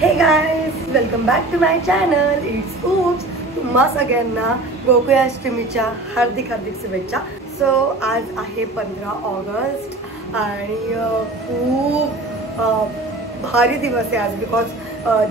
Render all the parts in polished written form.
हे guys, welcome back to my channel. It's oops. तुम्हा सगळ्यांना गोकुळाष्टमीच्या हार्दिक शुभेच्छा. सो आज आहे 15 ऑगस्ट आणि खूप भारी दिवस आहे आज, बिकॉज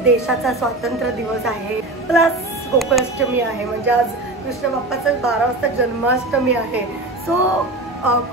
देशाचा स्वातंत्र्य दिवस आहे, प्लस गोकुळाष्टमी आहे. म्हणजे आज कृष्ण बाप्पाचा 12 वाजता जन्माष्टमी आहे. सो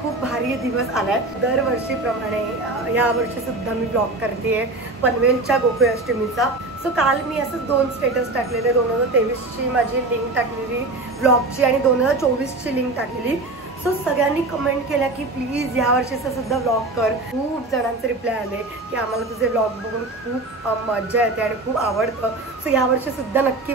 खूप भारी दिवस आलाय. दरवर्षीप्रमाणे या वर्षी सुद्धा मी ब्लॉग करते पनवेलच्या गोकुळाष्टमीचा. सो काल मी असं 2 स्टेटस टाकलेले, 2023ची माझी लिंक टाकलेली ब्लॉगची आणि 2024ची लिंक टाकलेली. सो सगळ्यांनी कमेंट केल्या की प्लीज या वर्षीचा सुद्धा ब्लॉग कर. खूप जणांचे रिप्लाय आले की आम्हाला तुझे ब्लॉग बघून खूप मजा येते आणि खूप आवडतं. सो यावर्षी सुद्धा नक्की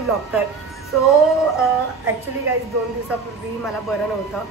ब्लॉग कर. सो ॲक्च्युली गाईज 2 दिवसापूर्वी मला बरं नव्हतं.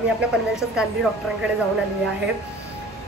मी आपल्या पनवेलच्याच गांधी डॉक्टरांकडे जाऊन आलेली आहे.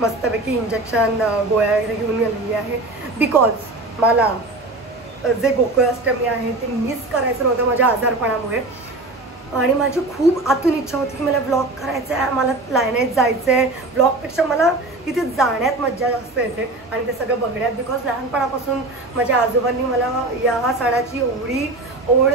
मस्तपैकी इंजेक्शन गोळ्या वगैरे घेऊन आलेली आहे. बिकॉज मला जे गोकुळाष्टमी आहे ते मिस करायचं नव्हतं माझ्या आजारपणामुळे. आणि माझी खूप आतून इच्छा होती की मला ब्लॉग करायचं आहे, मला लाईनीत जायचं आहे. ब्लॉगपेक्षा मला तिथे जाण्यात मज्जा जास्त येते आणि ते सगळं बघण्यात. बिकॉज लहानपणापासून माझ्या आजोबांनी मला या सणाची एवढी ओढ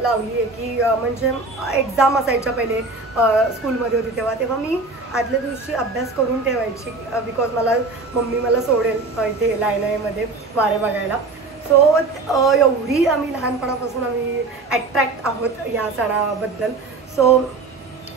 लावली आहे की म्हणजे एक्झाम असायच्या पहिले स्कूलमध्ये होती तेव्हा मी आदल्या दिवशी अभ्यास करून ठेवायची. बिकॉज मम्मी मला सोडेल इथे लायनामध्ये वारे बघायला. सो एवढी आम्ही लहानपणापासून ॲट्रॅक्ट आहोत या सणाबद्दल. सो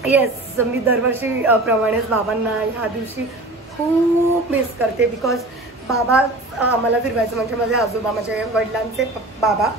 येस, मी दरवर्षी प्रमाणेच बाबांना ह्या दिवशी खूप मिस करते. बिकॉज बाबा आम्हाला फिरवायचं, म्हणजे माझे आजोबा, माझ्या वडिलांचे बाबा.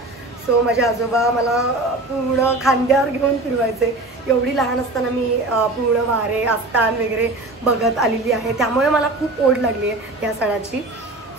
सो माझे आजोबा मला पूर्ण खांद्यावर घेऊन फिरवायचे. एवढी लहान असताना मी पूर्ण वारे आस्थान वगैरे बघत आलेली आहे, त्यामुळे मला खूप ओढ लागली आहे या सणाची.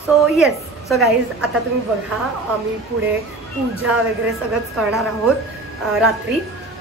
सो येस, सो गाईज आता तुम्ही बघा, आम्ही पुढे पूजा वगैरे सगळंच करणार आहोत रात्री.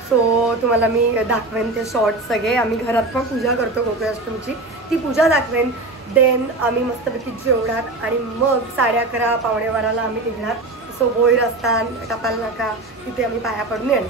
सो तुम्हाला मी दाखवेन ते शॉर्ट्स सगळे. आम्ही घरात पण पूजा करतो गोकुळाष्टमीची, ती पूजा दाखवेन. देन आम्ही मस्तपैकी जेवणार आणि मग 11:30 पावणे 12ला आम्ही निघणार. सो भोईर असतान टपाल नाका तिथे आम्ही पाया पडून येणार.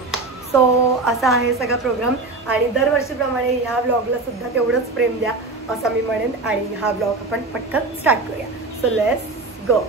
सो असा आहे सगळा प्रोग्राम आणि दरवर्षीप्रमाणे ह्या ब्लॉगला सुद्धा तेवढंच प्रेम द्या असं मी म्हणेन. आणि हा ब्लॉग आपण पटकन स्टार्ट करूया. So let's go.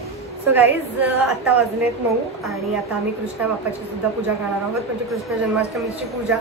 So guys आत्ता वाजलेत 9 आणि आता आम्ही कृष्ण बाप्पाची सुद्धा पूजा करणार आहोत. म्हणजे कृष्ण जन्माष्टमीची पूजा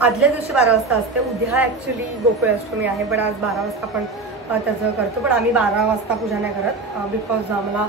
आदल्या दिवशी 12 वाजता असते. उद्या ॲक्च्युली गोकुळाष्टमी आहे, पण आज 12 वाजता आपण त्याचं करतो. पण आम्ही 12 वाजता पूजा नाही करत, बिकॉज आम्हाला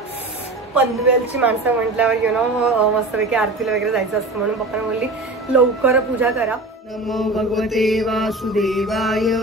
पनवेलची माणसं म्हटल्यावर मस्तपैकी आरतीला वगैरे जायचं असतं, म्हणून पप्पाने बोलली लवकर पूजा करा. नमो भगवते वासुदेवाय.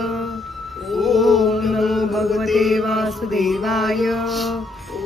ओम नमो भगवते वासुदेवाय.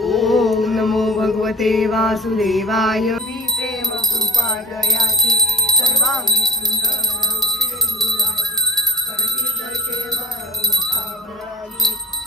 ओम नमो भगवते वासुदेवाय. प्रेम कृपा दयाची सर्वांगी सुंदर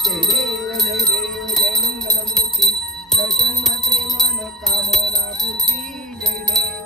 जय देव जय देव जय मंगलमूर्ती दर्शन मात्रे मन कामना पूर्ती जय देव.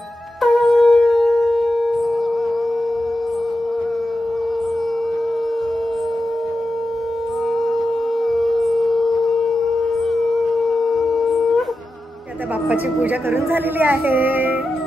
आता बाप्पाची पूजा करून झालेली आहे.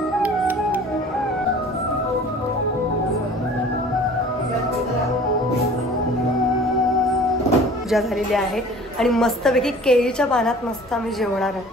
पूजा झालेली आहे आणि मस्तपैकी केळीच्या पानात मस्त आम्ही जेवणार आहोत.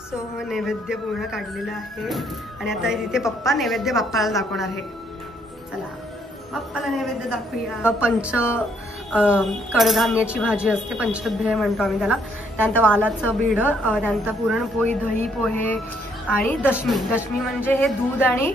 सो नैवेद्य पूर्ण काढलेलं आहे आणि आता तिथे पप्पा नैवेद्य बाप्पाला दाखवणार आहे. चला बाप्पाला नैवेद्य दाखवूया. कडधान्याची भाजी असते, पंचभ्य म्हणतो आम्ही त्याला. त्यानंतर वालाचं बीड, त्यानंतर पुरणपोळी, दही, पोहे आणि दशमी म्हणजे हे दूध आणि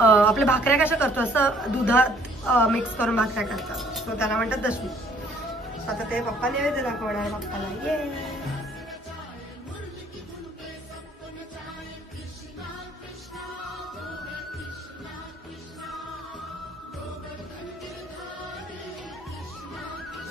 आपल्या भाकऱ्या कशा करतो असं दुधात मिक्स करून भाकऱ्या करतात. सो त्याला म्हणतात दशमी. आता ते पप्पा नैवेद्य दाखवणार बाप्पाला. ये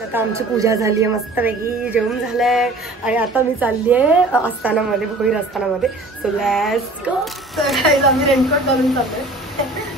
आता आमची पूजा झाली आहे, मस्तपैकी जेवण झालंय आणि आता मी चालली आहे आस्थानामध्ये, भोईर आस्थानामध्ये. So let's go. तर गाईज आम्ही रेनकोट घालून चाललोय.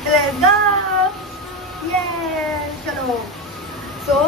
Let's go. येस चलो. सो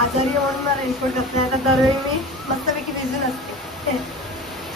आजारी म्हणून मला रेनकोट घातलाय. आता दरवेळी मी मस्तपैकी भिजून असते.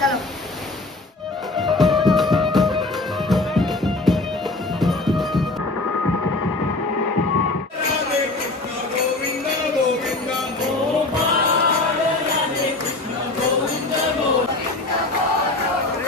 चलो.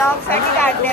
ब्लॉग साठी काढते.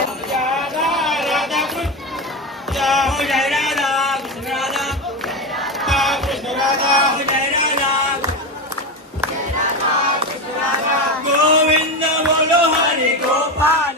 गोविंद बोलो हरि गोपाल.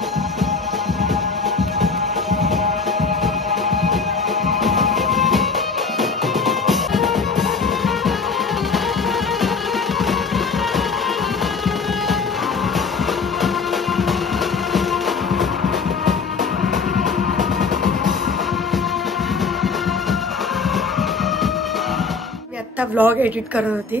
व्लॉग एडिट करत होती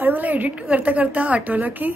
आणि मला एडिट करता करता आठवलं की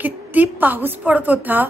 किती पाऊस पडत होता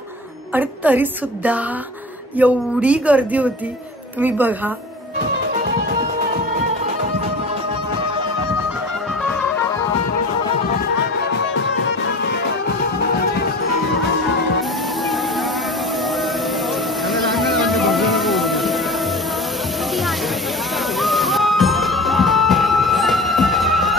आणि तरी सुद्धा एवढी गर्दी होती. तुम्ही बघा.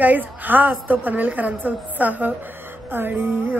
गाईज हा असतो पनवेलकरांचा उत्साह आणि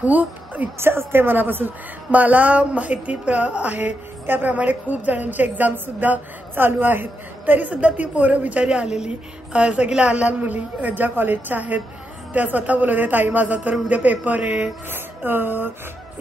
खूप इच्छा असते मनापासून. मला माहिती आहे त्याप्रमाणे खूप जणांची एक्झाम सुद्धा चालू आहेत, तरी सुद्धा ती पोरं बिचारी आलेली. सगळी लहान लहान मुली ज्या कॉलेजच्या आहेत त्या स्वतः बोलत आहेत आई माझा तर उद्या पेपर आहे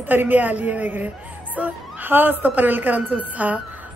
तरी मी आली आहे वगैरे. सो हा असतो पनवेलकरांचा उत्साह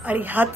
आणि हाच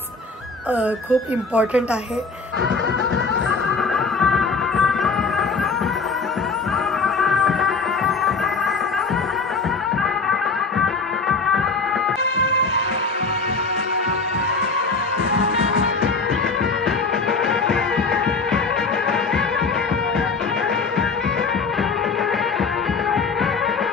खूप इम्पॉर्टंट आहे.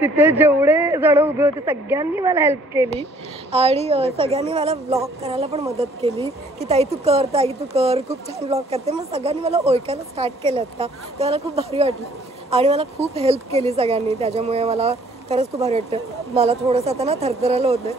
तिथे जेवढे जण उभे होते सगळ्यांनी मला हेल्प केली आणि सगळ्यांनी मला ब्लॉग करायला पण मदत केली की ताई तू कर, ताई तू कर, खूप छान ब्लॉग करते. मग सगळ्यांनी मला ओळखायला स्टार्ट केलं होतं तर मला खूप भारी वाटलं आणि मला खूप हेल्प केली सगळ्यांनी. त्याच्यामुळे मला खरंच खूप भारी वाटतं. मला थोडंसं आता ना थरथरायला होतं,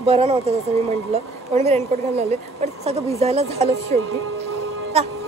बरं नव्हतं जसं मी म्हटलं, म्हणून मी रेनकोट घालून आले, पण सगळं भिजायला झालं शेवटी.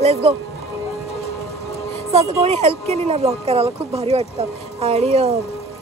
Let's go. सो असं कोणी हेल्प केली ना ब्लॉग करायला खूप भारी वाटतं आणि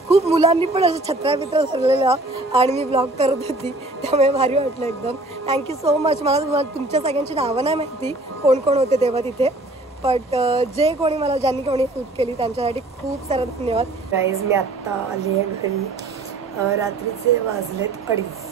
खूप मुलांनी पण असं छत्र्या बित्र धरलेलं आणि मी ब्लॉग करत होती, त्यामुळे भारी वाटलं एकदम. Thank you so much. मला तुमच्या सगळ्यांची नावं नाही माहिती कोण कोण होते तेव्हा तिथे, बट जे कोणी मला ज्यांनी कोणी हेल्प केली त्यांच्यासाठी खूप सारा धन्यवाद. गाईज मी आत्ता आली आहे घरी. रात्रीचे वाजलेत 2:30.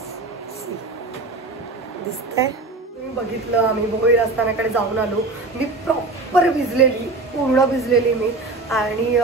दिसतंय तुम्ही बघितलं आम्ही भोई रस्त्याकडे जाऊन आलो. मी प्रॉपर भिजलेली, पूर्ण भिजलेली मी. आणि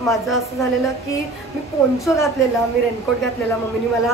माझं असं झालेलं की मी पोंचो घातलेला, मी रेनकोट घातलेला. मम्मीने मला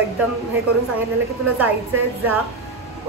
एकदम हे करून सांगितलेलं की तुला जायचं आहे, जा,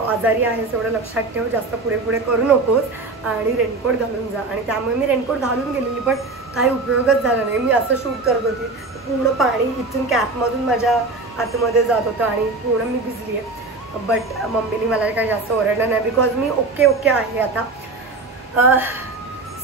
आजारी आहेस एवढं लक्षात ठेव, जास्त पुढे पुढे करू नकोस आणि रेनकोट घालून जा. आणि त्यामुळे मी रेनकोट घालून गेलेली, पण काही उपयोगच झाला नाही. मी असं शूट करत होती, पूर्ण पाणी इथून कॅपमधून माझ्या आतमध्ये जात होतं आणि पूर्ण मी भिजली आहे. बट मम्मीने मला काही जास्त ओरडलं नाही बिकॉज मी ओके आहे आता.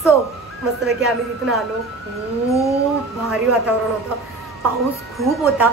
सो मस्तपैकी आम्ही तिथून आलो. खूप भारी वातावरण होतं, पाऊस खूप होता,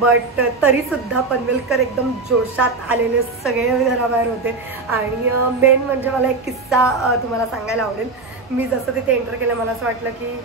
बट तरीसुद्धा पनवेलकर एकदम जोशात आलेले सगळे घराबाहेर होते. आणि मेन म्हणजे मला एक किस्सा तुम्हाला सांगायला आवडेल. मी जसं तिथे एंटर केलं मला असं वाटलं की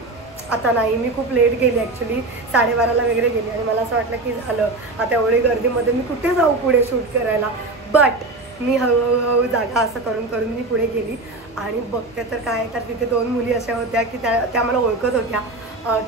आता नाही, मी खूप लेट गेली ॲक्च्युली, 12:30ला वगैरे गेली आणि मला असं वाटलं की झालं आता एवढी गर्दीमध्ये मी कुठे जाऊ पुढे शूट करायला. बट मी हळूहळू जागा असं करून करून मी पुढे गेली आणि बघते तर काय, तर तिथे 2 मुली अशा होत्या की त्या मला ओळखत होत्या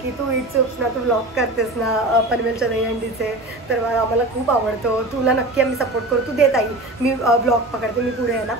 की तू इट्स उप्स ना, तू ब्लॉग करतेस ना पनवेलच्या दहीहंडीचे, तर आम्हाला खूप आवडतो, तुला नक्की आम्ही सपोर्ट करू, तू देत आई, मी ब्लॉग पकडते, मी पुढे यायला.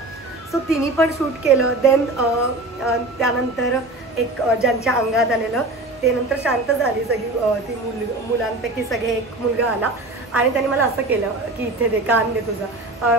सो तिने पण शूट केलं. देन त्यानंतर एक ज्यांच्या अंगात आलेलं ते नंतर शांत झाली सगळी ती मुलांपैकी सगळे. एक मुलगा आला आणि त्याने मला असं केलं की इथे दे, कान दे तुझा,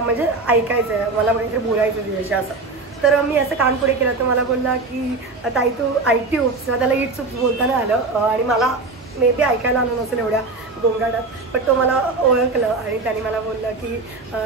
म्हणजे ऐकायचं आहे मला, म्हणजे बोलायचं दिवशी असं. तर मी असं कान पुढे केलं तर मला बोलला की ताई तू IT उप्स, त्याला इट्स उप्स बोलताना आलं आणि मला मे बी ऐकायला आलं नसेल एवढ्या गोंगाटात, पण तो मला ओळखलं आणि त्याने मला बोललं की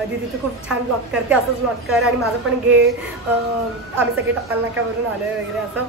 दीदी तू खूप छान ब्लॉग करते, असंच ब्लॉग कर आणि माझं पण घे, आम्ही सगळे टप्पल नाक्यावरून आलो आहे वगैरे असं.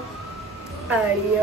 आणि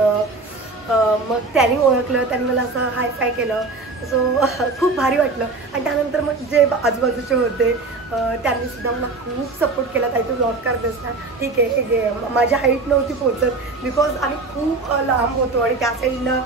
मग त्यांनी ओळखलं, त्यांनी मला असं हाय फाय केलं. सो खूप भारी वाटलं. आणि त्यानंतर मग जे आजूबाजूचे होते त्यांनी सुद्धा मला खूप सपोर्ट केला. ताई तू ब्लॉग करतेस ना, ठीक आहे हे माझ्या हाईट नव्हती पोचत बिकॉज आम्ही खूप लांब होतो आणि त्या साईडनं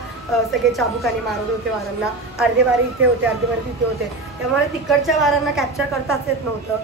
सगळे चाबुकाने मारत होते वारांना. अर्धे वारे इथे होते, अर्धे वारे तिथे होते, त्यामुळे तिकडच्या वारांना कॅप्चर करताच येत नव्हतं.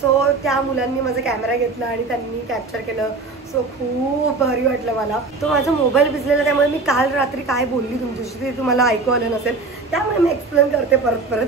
सो त्या मुलांनी माझा कॅमेरा घेतला आणि त्यांनी कॅप्चर केलं. सो खूप भारी वाटलं मला. तो माझा मोबाईल भिजलेला, त्यामुळे मी काल रात्री काय बोलली तुमच्याशी ते तुम्हाला ऐकू आलं नसेल, त्यामुळे मी एक्सप्लेन करते परत.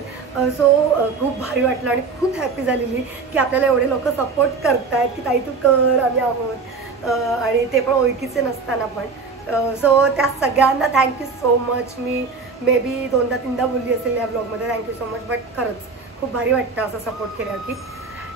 सो खूप भारी वाटलं आणि खूप हॅपी झालेली की आपल्याला एवढे लोक सपोर्ट करतायत की ताई तू कर, आम्ही आहोत, आणि ते पण ओळखीचे नसताना पण. सो त्या सगळ्यांना थँक्यू सो मच. मी मे बी 2दा-3दा बोलली असेल या ब्लॉगमध्ये, थँक्यू सो मच. बट खरंच खूप भारी वाटतं असं सपोर्ट केलं की.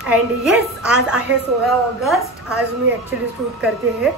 अँड येस, आज आहे 16 ऑगस्ट. आज मी ॲक्च्युली शूट करते हे.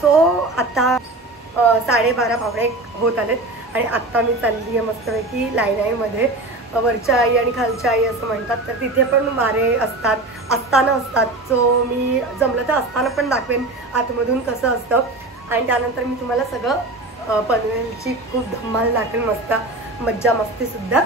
सो आता 12:30 होत आलेत आणि आत्ता मी चालली आहे मस्तपैकी लाईनाईमध्ये. वरच्या आई आणि खालच्या आई असं म्हणतात, तर तिथे पण वारे असतात, असताना असतात. सो मी जमलं तर असताना पण दाखवेन आतमधून कसं असतं. आणि त्यानंतर मी तुम्हाला सगळं पनवेलची खूप धमाल दाखवेन, मस्त मज्जा मस्तीसुद्धा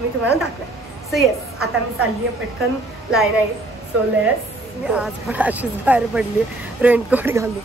मी तुम्हाला दाखवेन. सो येस, आता मी चालली आहे पटकन लाईन आहे. सो लेस, मी आज पण अशीच बाहेर पडली रेनकोट घालून.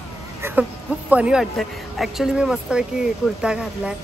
खूप फनी वाटतंय. ॲक्च्युली मी मस्तपैकी कुर्ता घातला आहे,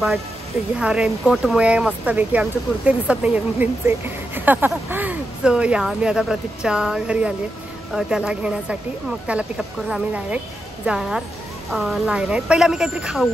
बट ह्या रेनकोटमुळे मस्तपैकी आमचे कुर्ते दिसत नाही आहेत मुलींचे. सो या मी आता प्रतीकच्या घरी आली आहे त्याला घेण्यासाठी. मग त्याला पिकअप करून आम्ही डायरेक्ट जाणार लाईन आहेत. पहिला मी काहीतरी खाऊ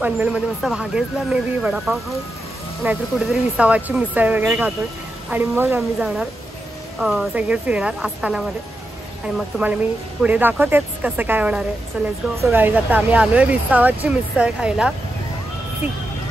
पनवेलमध्ये, मस्त भागेजला मे बी वडापाव खाऊ, नाहीतर कुठेतरी विसावाची मिसळ वगैरे खातो आणि मग आम्ही जाणार सगळे फिरणार आस्थानामध्ये. आणि मग तुम्हाला मी पुढे दाखवतेच कसं काय होणार आहे. So let's go. So guys, आता आम्ही आलो आहे विसावाची मिसळ खायला.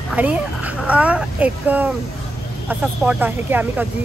आणि हा एक असा स्पॉट आहे की आम्ही कधी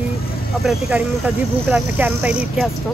प्रतीक आणि मी कधी भूक लागली की आम्ही पहिली इथे असतो.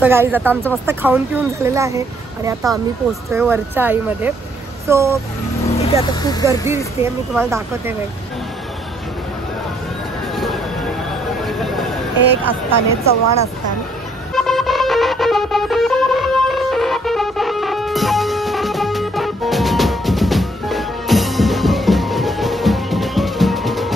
सो गाईज, आता आमचं मस्त खाऊन पिऊन झालेलं आहे आणि आता आम्ही पोचतोय वरच्या आईमध्ये. सो इथे आता खूप गर्दी दिसते, मी तुम्हाला दाखवते. एक आस्थान आहे, चव्हाण आस्थान.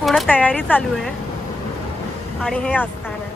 पूर्ण तयारी चालू आहे आणि हे आस्थान आहे.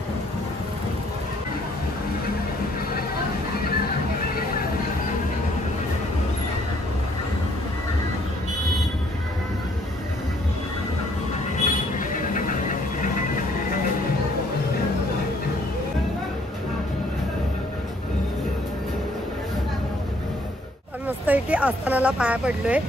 मस्त की आस्थानाला पाया पडलोय.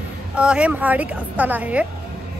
हे महाडिक आस्थान आहे.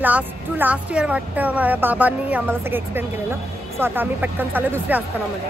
लास्ट इयर वाटतं बाबांनी आम्हाला सगळं एक्सप्लेन केलेलं. सो आता आम्ही पटकन चालू दुसऱ्या आस्थानामध्ये.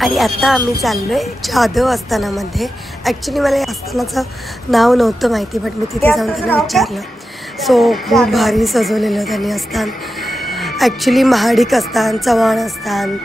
आणि आता आम्ही चाललोय जाधव आस्थानामध्ये. ॲक्च्युली मला या आस्थानाचं नाव नव्हतं माहिती, बट मी तिथे जाऊन त्यांना विचारलं. सो खूप भारी सजवलेलं त्यांनी आस्थान. ॲक्च्युली महाडिक आस्थान, चव्हाण आस्थान,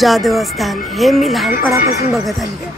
जाधव आस्थान हे मी लहानपणापासून बघत आली आहे.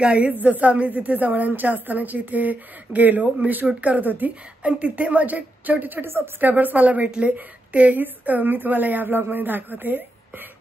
गाईज जसं आम्ही तिथे जवळांच्या असतानाची इथे गेलो, मी शूट करत होती आणि तिथे माझे छोटे छोटे सबस्क्रायबर्स मला भेटले, तेही मी तुम्हाला या व्लॉगमध्ये दाखवते.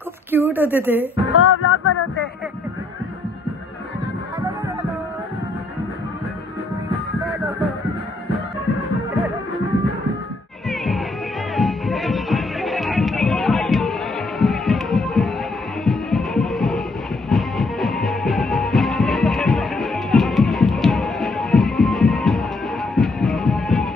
खूप क्यूट होते ते. व्लॉग बनवते.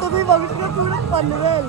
तुम्ही बघू शकता पूर्ण पनवेल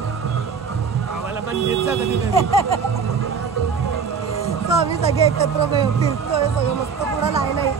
आम्ही सगळे एकत्र फिरतोय सगळं मस्त पुढं लाईन आहे.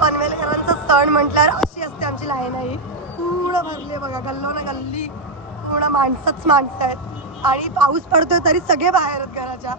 पनवेलकरांचा सण म्हटल्यावर अशी असते आमची लाईन आहे. पूर्ण भरली बघा, गल्लो ना गल्ली पूर्ण माणसंच माणसं आहेत आणि पाऊस पडतोय तरी सगळे बाहेर आहेत घराच्या.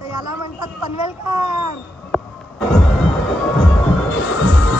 तर याला म्हणतात पनवेलकर.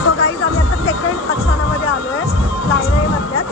सो गाईज आम्ही आता सेकंड आस्थानामध्ये आलोय लाईनाई मधल्यात.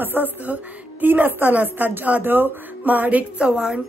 असं असतं 3 आस्थान असतात, जाधव, महाडिक, चव्हाण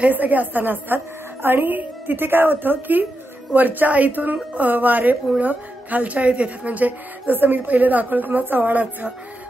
हे सगळे आस्थान असतात आणि तिथे काय होतं की वरच्या आईतून वारे पूर्ण खालच्या आईत येतात. म्हणजे जसं मी पहिले दाखवलं तुम्हाला चव्हाणाचं,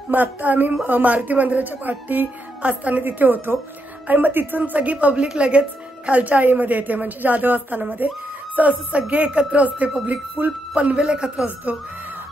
मग आता आम्ही मारुती मंदिराच्या पाठी असताना तिथे होतो आणि मग तिथून सगळी पब्लिक लगेच खालच्या आईमध्ये येते म्हणजे जाधव आस्थानामध्ये. सो असं सगळे एकत्र असते, पब्लिक फुल पनवेल एकत्र असतो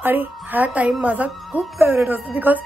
आणि हा टाइम माझा खूप फेवरेट असतो बिकॉज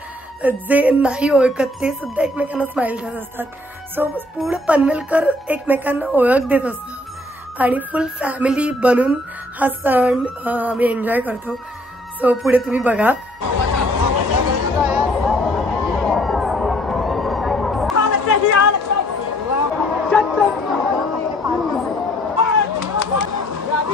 जे नाही ओळखत ते सुद्धा एकमेकांना स्माइल देत असतात. सो पूर्ण पनवेलकर एकमेकांना ओळख देत असतात आणि फुल फॅमिली बनून हा सण आम्ही एन्जॉय करतो. सो पुढे तुम्ही बघा.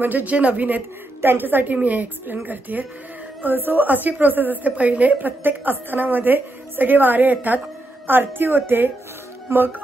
म्हणजे जे नवीन आहेत त्यांच्यासाठी मी हे एक्सप्लेन करते. सो अशी प्रोसेस असते. पहिले प्रत्येक आस्थानामध्ये सगळे वारे येतात, आरती होते, मग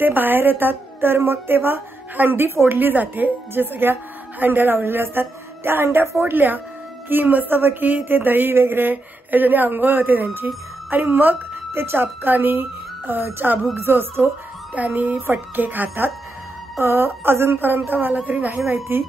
ते बाहेर येतात. तर मग तेव्हा हंडी फोडली जाते. जे सगळ्या हंड्या लावलेल्या असतात त्या हंड्या फोडल्या की मस्तपैकी ते दही वगैरे याच्याने आंघोळ होते त्यांची. आणि मग ते चाबकानी चाबूक जो असतो त्यांनी फटके खातात. अजूनपर्यंत मला तरी नाही माहिती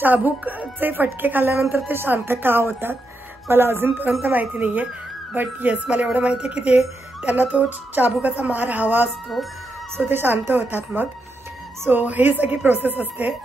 चाबूकचे फटके खाल्ल्यानंतर ते शांत का होतात, मला अजूनपर्यंत माहिती नाहीये. बट येस, मला एवढं माहिती आहे की ते त्यांना तो चाबुकाचा मार हवा असतो, सो ते शांत होतात मग. सो ही सगळी प्रोसेस असते.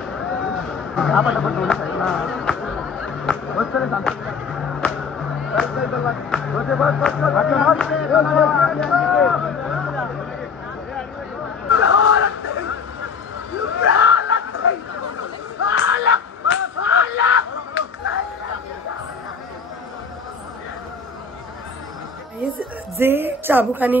जे चाबुकानी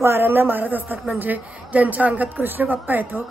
वारांना मारत असतात, म्हणजे ज्यांच्या अंगात कृष्ण बाप्पा येतो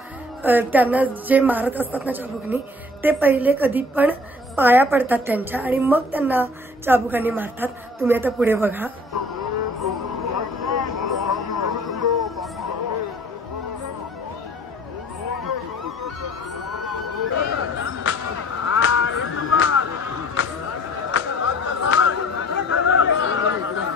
त्यांना जे मारत असतात ना चाबुकनी, ते पहिले कधी पण पाया पडतात त्यांच्या आणि मग त्यांना चाबुकानी मारतात. तुम्ही आता पुढे बघा.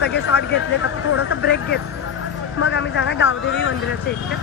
सगळे शॉट घेतले, आता थोडासा ब्रेक घेत मग आम्ही जाणार गावदेवी मंदिराच्या इथे.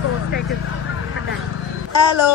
So stay tuned. Hello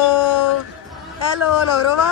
hello नवरोबा.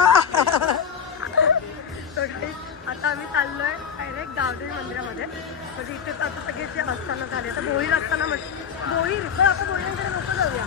आता आम्ही चाललोय डायरेक्ट गावदेवी मंदिरामध्ये. म्हणजे इथे तर आता सगळे जे असताना झाले, आता भोईर असताना भोईर पण आपण भोईरांकडे नको जाऊया.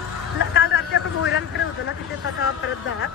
काल रात्री आपण भोईरांकडे होतो ना, तिथेच आता परत जाणार.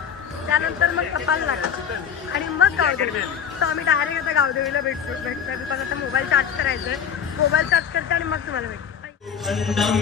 त्यानंतर मग कपाल लागतात आणि मग गावदेवी. तर आम्ही डायरेक्ट आता गावदेवीला भेटतोय. बिकॉज आता मोबाईल चार्ज करायचंय. मोबाईल चार्ज करते आणि मग तुम्हाला भेटतो.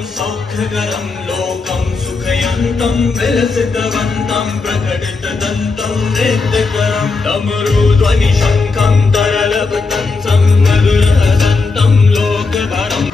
सौख्यकरं लोकं सुखयन्तं विलसितवन्तं प्रकटितदन्तं नृत्यकरं डमरुध्वनिशङ्खं तरलवदन्तं मधुरहदन्तं लोकधरम्.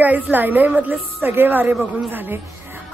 गाईज लाईनाई मधले सगळे वारे बघून झाले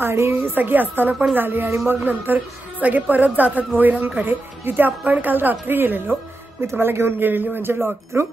आणि सगळी असताना पण झाली. आणि मग नंतर सगळे परत जातात भोईरांकडे, जिथे आपण काल रात्री गेलेलो. मी तुम्हाला घेऊन गेलेली म्हणजे व्लॉग थ्रू.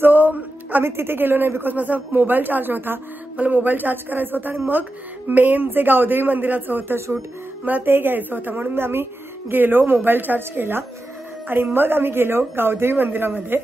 सो आम्ही तिथे गेलो नाही बिकॉज माझा मोबाईल चार्ज नव्हता. मला मोबाईल चार्ज करायचा होता आणि मग मेन जे गावदेवी मंदिराचं होतं शूट, मला ते घ्यायचं होतं. म्हणून आम्ही गेलो, मोबाईल चार्ज केला आणि मग आम्ही गेलो गावदेवी मंदिरामध्ये.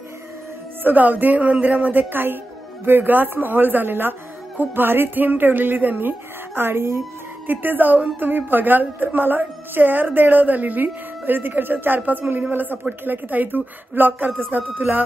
सो गावदेवी मंदिरामध्ये काही वेगळाच माहोल झालेला. खूप भारी थीम ठेवलेली त्यांनी आणि तिथे जाऊन तुम्ही बघाल तर मला चेअर देण्यात आलेली. म्हणजे तिकडच्या 4-5 मुलींनी मला सपोर्ट केला की ताई तू व्लॉग करतेस ना तर तुला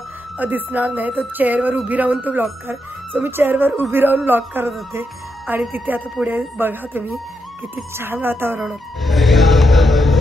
दिसणार नाही, तर चेअरवर उभी राहून तू व्लॉग कर. सो मी चेअरवर उभी राहून व्लॉग करत होते आणि तिथे आता पुढे बघा तुम्ही किती छान वातावरण होतं.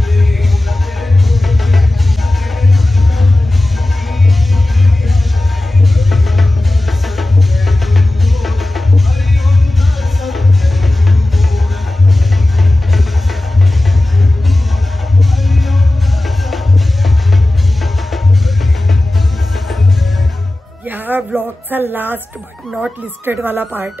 व्लॉगचा लास्ट बट नॉट लिस्टेड वाला पार्ट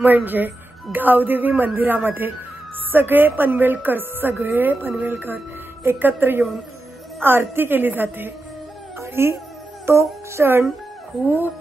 म्हणजे गावदेवी मंदिरामध्ये सगळे पनवेलकर एकत्र येऊन आरती केली जाते आणि तो क्षण खूप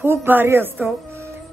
खूप भारी असतो.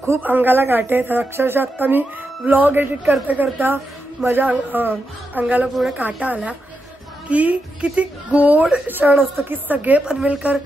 खूप अंगाला गाठे येतात. अक्षरशः आता मी व्लॉग एडिट करता करता माझ्या अंगाला पूर्ण काटा आला की किती गोड क्षण असतो की सगळे पनवेलकर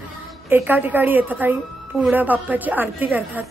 एका ठिकाणी येतात आणि पूर्ण बाप्पाची आरती करतात.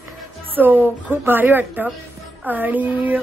सो खूप भारी वाटतं. आणि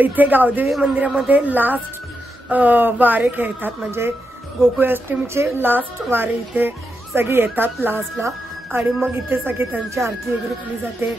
इथे गावदेवी मंदिरामध्ये लास्ट वारे खेळतात, म्हणजे गोकुळ अष्टमीचे लास्ट वारे इथे सगळी येतात लास्टला आणि मग इथे सगळी त्यांची आरती वगैरे केली जाते.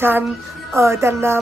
छान त्यांना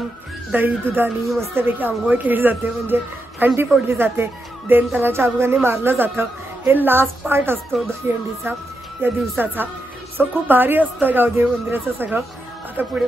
दही दुधानी मस्तपैकी आंघोळ केली जाते, म्हणजे हंडी फोडली जाते, देन त्यांना चाबुकाने मारलं जातं. हे लास्ट पार्ट असतो दहीहंडीचा या दिवसाचा. सो खूप भारी असतं गावदेवी मंदिराचं सगळं. आता पुढे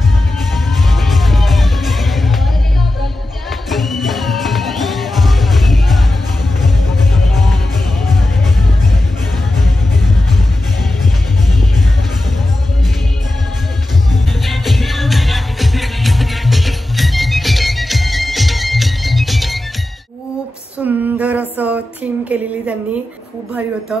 केलेली त्यांनी, खूप भारी होतं.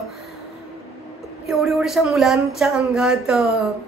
एवढ्या मुलांच्या अंगात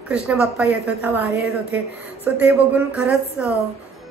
कृष्ण बाप्पा येत होता, वारे येत होते. सो ते बघून खरंच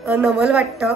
नवल वाटतं.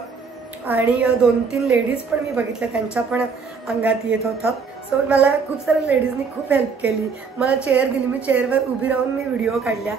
आणि 2-3 लेडीज पण मी बघितल्या, त्यांच्या पण अंगात येत होतं. सो मला खूप साऱ्या लेडीजनी खूप हेल्प केली, मला चेअर दिली, मी चेअरवर उभी राहून मी व्हिडिओ काढल्या.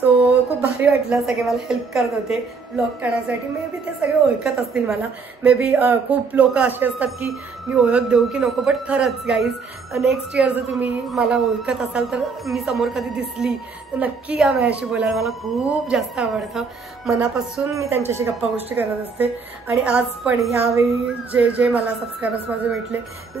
सो खूप भारी वाटलं, सगळे मला हेल्प करत होते ब्लॉग काढण्यासाठी. मे बी ते सगळे ओळखत असतील मला, मे बी खूप लोक असे असतात की मी ओळख देऊ की नको. बट खरंच गाईज, नेक्स्ट इयर जर तुम्ही मला ओळखत असाल तर मी समोर कधी दिसली तर नक्की या माझ्याशी बोलायला, मला खूप जास्त आवडतं. मनापासून मी त्यांच्याशी गप्पा गोष्टी करत असते. आणि आज पण ह्यावेळी जे जे मला सबस्क्रायबर्स माझे भेटले, मी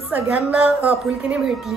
सगळ्यांना आपुलकीने भेटली,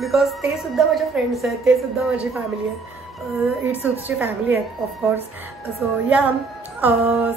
बिकॉज ते सुद्धा माझ्या फ्रेंड्स आहेत, ते सुद्धा माझी फॅमिली आहे. इट्स उप्सची फॅमिली आहे ऑफकोर्स. सो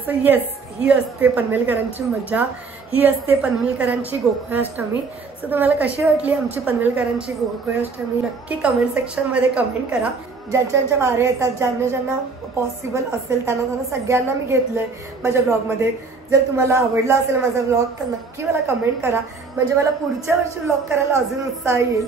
सो येस, ही असते पनवेलकरांची मजा, ही असते पनवेलकरांची गोकुळाष्टमी. सो तुम्हाला कशी वाटली आमची पनवेलकरांची गोकुळाष्टमी नक्की कमेंट सेक्शनमध्ये कमेंट करा. ज्यांच्या वारे येतात, ज्यांना पॉसिबल असेल त्यांना सगळ्यांना मी घेतलं आहे माझ्या ब्लॉगमध्ये. जर तुम्हाला आवडला असेल माझा ब्लॉग तर नक्की मला कमेंट करा, म्हणजे मला पुढच्या वर्षी ब्लॉग करायला अजून उत्साह येईल.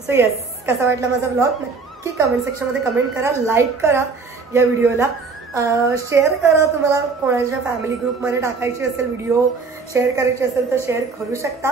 सो येस, कसा वाटला माझा ब्लॉग नक्की कमेंट सेक्शनमध्ये कमेंट करा, लाईक करा या व्हिडिओला, शेअर करा. तुम्हाला कोणाच्या फॅमिली ग्रुपमध्ये टाकायची असेल व्हिडिओ, शेअर करायची असेल तर शेअर करू शकता.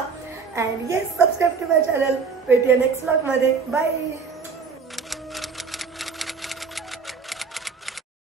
And yes, subscribe to my channel. भेटूया नेक्स्ट व्लॉगमध्ये. बाय.